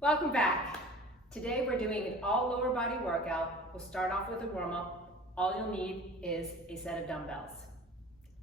Welcome back. Today we're doing an all lower body workout. We'll start off with a warm-up. All you'll need is a set of dumbbells.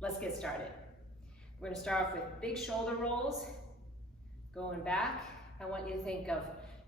Let's get started. We're going to start off with big shoulder rolls. Going back, I want you to think of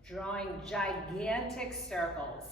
drawing gigantic circles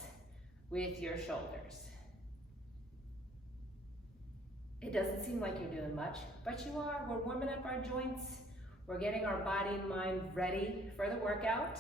with your shoulders. It doesn't seem like you're doing much, but you are. We're warming up our joints. We're getting our body and mind ready for the workout.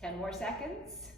10 more seconds.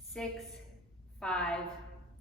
6, 5,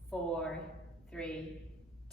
4, 3,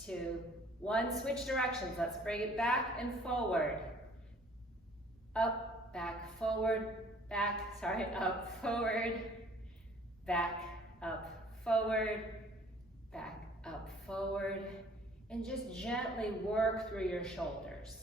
2, 1. Switch directions. Let's bring it back and forward. Up, back, forward, back, up, forward, back, up, forward, back, up, forward, and just gently work through your shoulders.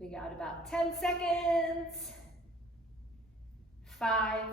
We got about 10 seconds. 5,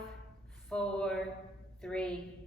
4, 3,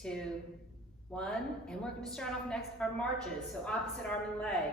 2, 1. And we're going to start off next our marches. So opposite arm and leg.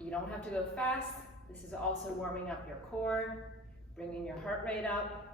You don't have to go fast. This is also warming up your core, bringing your heart rate up.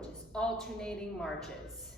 Just alternating marches.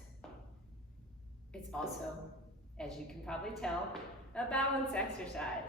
It's also, as you can probably tell, a balance exercise.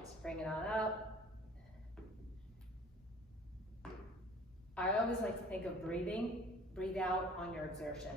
Just bring it on up. I always like to think of breathing. Breathe out on your exertion.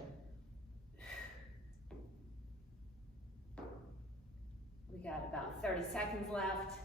We got about 30 seconds left.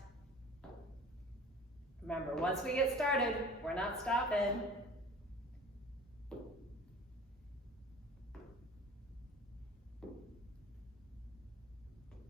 Remember, once we get started, we're not stopping.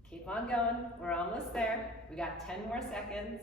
Keep on going, we're almost there. We got 10 more seconds.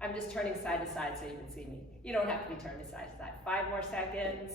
I'm just turning side to side so you can see me. You don't have to be turning side to side. 5 more seconds.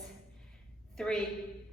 3,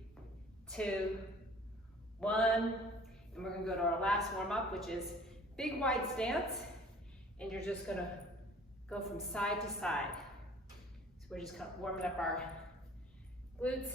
2, 1. And we're gonna go to our last warm up, which is big wide stance. And you're just gonna go from side to side. So we're just kind of warming up our glutes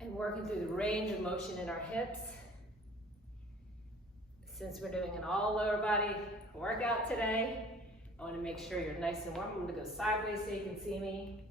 and working through the range of motion in our hips. Since we're doing an all lower body workout today, I want to make sure you're nice and warm. I'm going to go sideways so you can see me.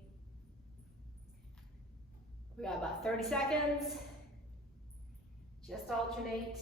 We got about 30 seconds. Just alternate.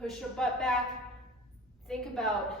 Push your butt back. Think about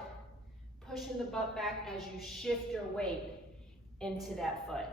pushing the butt back as you shift your weight into that foot.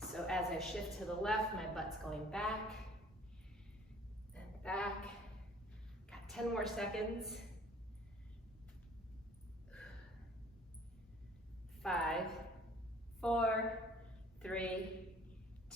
So as I shift to the left, my butt's going back, then back. Got 10 more seconds. 5, 4, 3,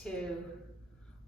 2,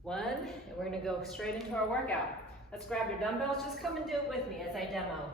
1. And we're gonna go straight into our workout. Let's grab your dumbbells. Just come and do it with me as I demo.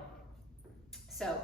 So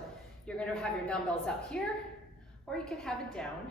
you're gonna have your dumbbells up here, or you could have it down,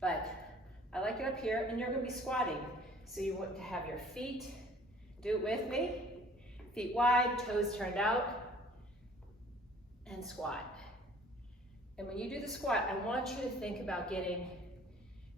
but I like it up here, and you're gonna be squatting. So you want to have your feet, do it with me, feet wide, toes turned out, and squat. And when you do the squat, I want you to think about getting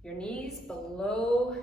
your knees below,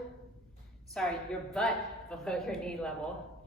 your butt below your knee level.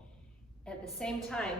At the same time,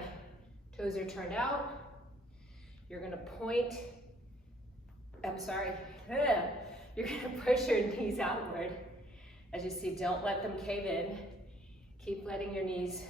toes are turned out. You're gonna point, you're gonna push your knees outward. As you see, don't let them cave in. Keep letting your knees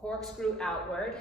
corkscrew outward.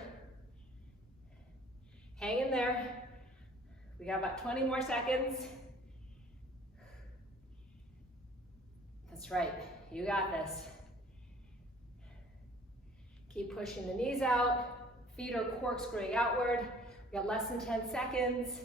Hang in there. We got about 20 more seconds. That's right, you got this. Keep pushing the knees out. Feet are corkscrewing outward. We got less than 10 seconds.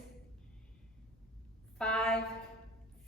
5,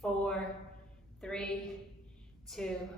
4, 3, 2,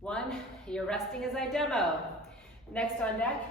1. You're resting as I demo. Next on deck,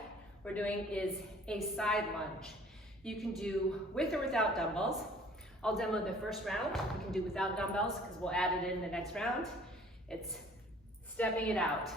we're doing is a side lunge. You can do with or without dumbbells. I'll demo the first round. You can do without dumbbells because we'll add it in the next round. It's stepping it out.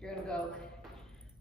You're gonna go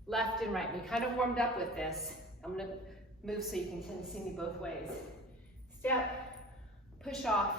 left and right. We kind of warmed up with this. I'm gonna move so you can tend to see me both ways. Step, push off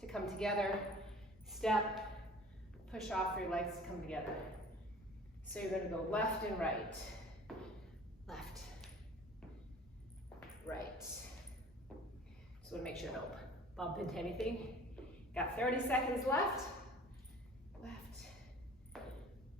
to come together. Step, push off for your legs to come together. So you're gonna go left and right. left, right. Just want to make sure I don't bump into anything. Got 30 seconds left. Left,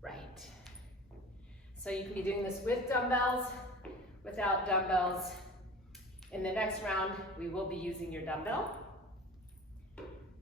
right. So you can be doing this with dumbbells, without dumbbells. In the next round, we will be using your dumbbell.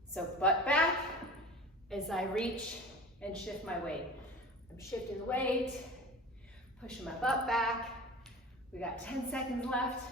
So butt back as I reach and shift my weight. I'm shifting the weight, pushing my butt back. We got 10 seconds left.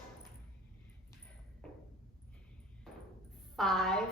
5,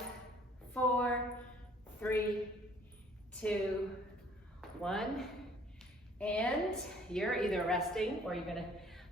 4, 3, 2, 1. And you're either resting or you're gonna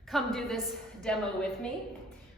come do this demo with me.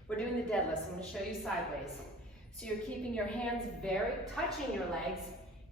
We're doing the deadlift. I'm gonna show you sideways. So you're keeping your hands touching your legs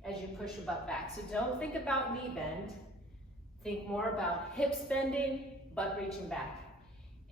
as you push your butt back. So don't think about knee bend. Think more about hips bending, butt reaching back.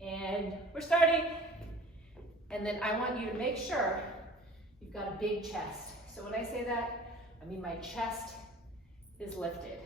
And we're starting. And then I want you to make sure you've got a big chest. So when I say that, I mean my chest is lifted.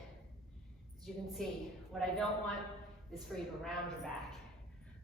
As you can see, what I don't want is for you to round your back.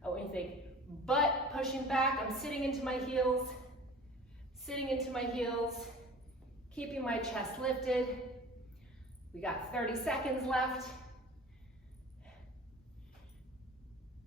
I want you to think, butt pushing back, I'm sitting into my heels, keeping my chest lifted. We got 30 seconds left.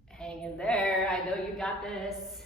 Hang in there, I know you got this.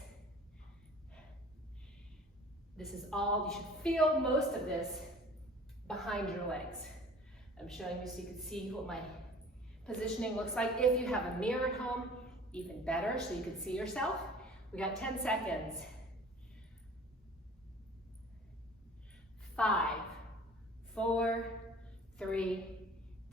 This is all, you should feel most of this behind your legs. I'm showing you so you can see what my positioning looks like. If you have a mirror at home, even better, so you can see yourself. We got 10 seconds. 5, 4, 3,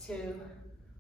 2,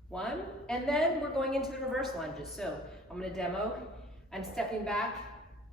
1. And then we're going into the reverse lunges. So I'm gonna demo. I'm stepping back,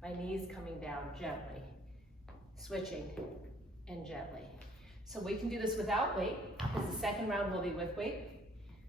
my knees coming down gently, switching and gently. So we can do this without weight, because the second round will be with weight.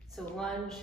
So lunge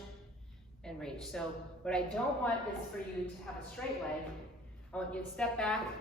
and reach. So what I don't want is for you to have a straight leg. I want you to step back,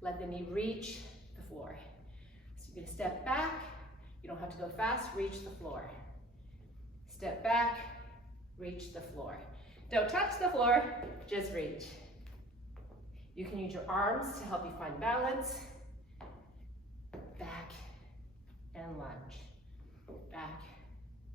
let the knee reach the floor. So you're gonna step back, you don't have to go fast, reach the floor. Step back, reach the floor. Don't touch the floor, just reach. You can use your arms to help you find balance. Back and lunge, back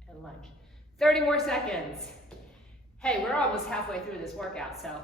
and lunge. 30 more seconds. Hey, we're almost halfway through this workout, so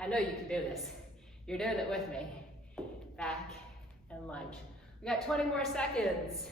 I know you can do this. You're doing it with me. Back and lunge. We got 20 more seconds.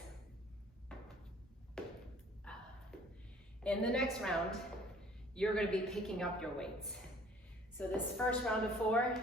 In the next round, you're gonna be picking up your weights. So this first round of 4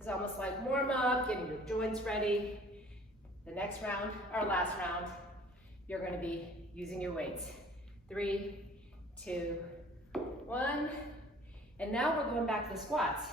is almost like warm up, getting your joints ready. The next round, our last round, you're gonna be using your weights. 3, 2, 1. And now we're going back to the squats.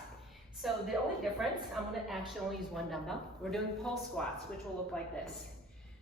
So the only difference, I'm gonna actually only use one dumbbell. We're doing pulse squats, which will look like this.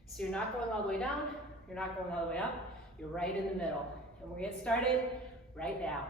So you're not going all the way down, you're not going all the way up, you're right in the middle. And we'll get started right now.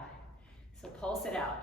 So pulse it out.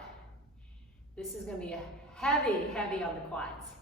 This is gonna be heavy, heavy on the quads.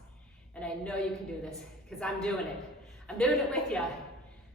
And I know you can do this, because I'm doing it. I'm doing it with you.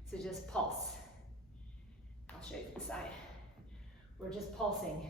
So just pulse. I'll show you from the side. We're just pulsing.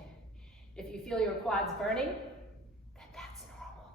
If you feel your quads burning, then that's normal.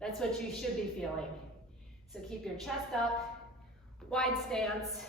That's what you should be feeling. So keep your chest up, wide stance,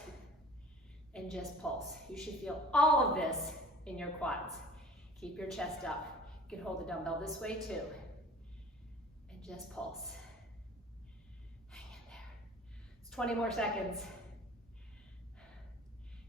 and just pulse. You should feel all of this in your quads. Keep your chest up. You can hold the dumbbell this way too. And just pulse. Hang in there. It's 20 more seconds.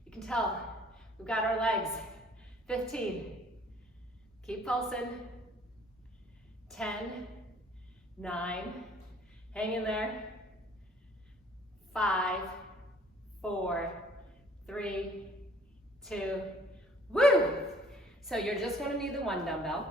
You can tell we've got our legs. 15. Keep pulsing. 10, 9, hang in there. 5, 4, 3, 2, woo! So you're just gonna need the one dumbbell.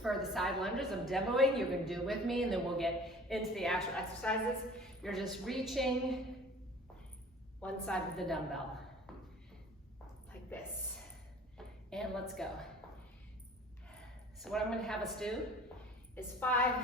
For the side lunges, I'm demoing, you're gonna do it with me, and then we'll get into the actual exercises. You're just reaching one side with the dumbbell, like this. And let's go. So what I'm gonna have us do is 5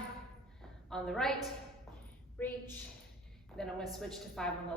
on the right, reach, then I'm gonna switch to 5 on the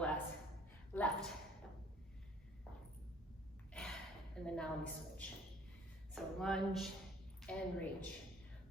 left. And then now let me switch. So lunge and reach.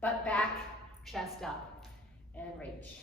butt back, chest up, and reach.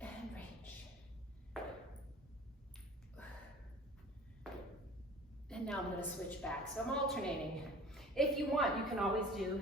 And reach. And now I'm going to switch back. So I'm alternating. If you want, you can always do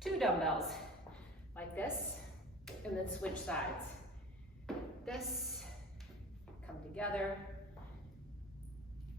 2 dumbbells like this, and then switch sides. This, come together,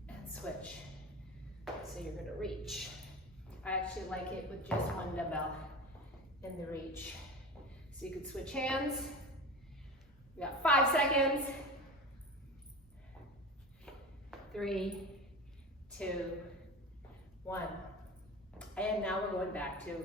and switch. So you're going to reach. I actually like it with just 1 dumbbell in the reach. So you could switch hands. We got 5 seconds. 3, 2, 1. And now we're going back to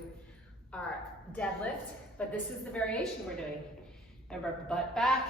our deadlift, but this is the variation we're doing. Remember, butt back.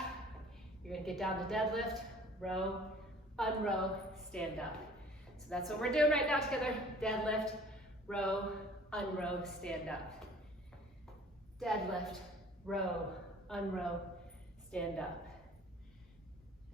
You're gonna get down to deadlift, row, unrow, stand up. So that's what we're doing right now together. Deadlift, row, unrow, stand up. Deadlift, row, unrow, stand up.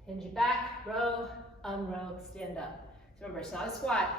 Hinge it back, row, unrow, stand up. So remember, it's not a squat.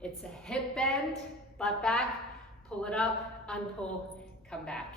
It's a hip bend, butt back, pull it up, unpull, come back.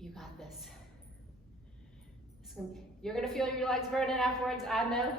You got this. You're gonna feel your legs burning afterwards, I know.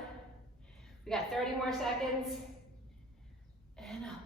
We got 30 more seconds. And up.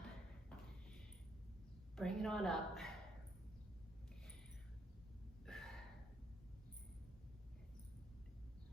Bring it on up.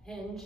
Hinge.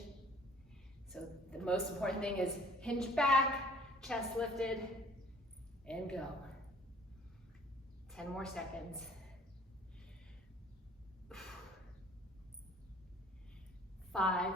So the most important thing is hinge back, chest lifted, and go. 10 more seconds. 5,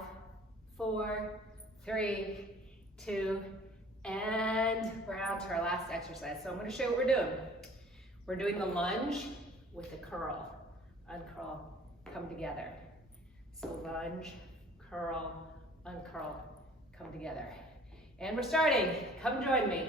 4, 3, 2, and we're on to our last exercise. So I'm going to show you what we're doing. We're doing the lunge with the curl. Uncurl, come together. So lunge, curl, uncurl, come together. And we're starting. Come join me.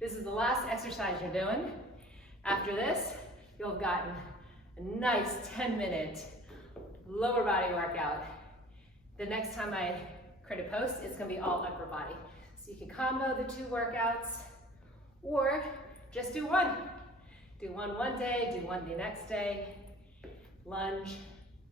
This is the last exercise you're doing. After this, you'll have gotten a nice 10-minute lower body workout. The next time I create a post, it's going to be all upper body. So you can combo the 2 workouts, or just do one. Do one day, do one the next day. Lunge,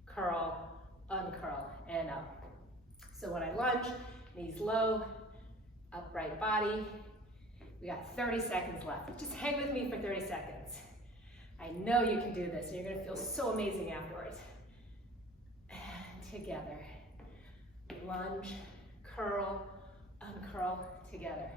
curl, uncurl, and up. So when I lunge, knees low, upright body. We got 30 seconds left. Just hang with me for 30 seconds. I know you can do this, and you're going to feel so amazing afterwards. And together. Lunge, curl, uncurl, together.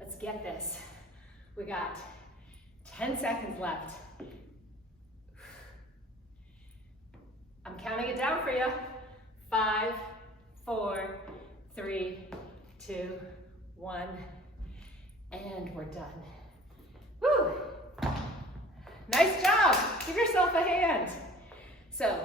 Let's get this. We got 10 seconds left. I'm counting it down for you. 5, 4, 3, 2, 1, and we're done. Woo! Nice job. Give yourself a hand. So,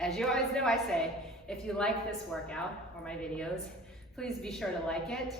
as you always know, I say, if you like this workout or my videos, please be sure to like it.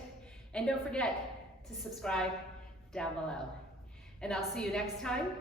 And don't forget to subscribe down below. And I'll see you next time.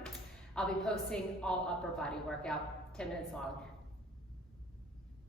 I'll be posting all upper body workout, 10 minutes long.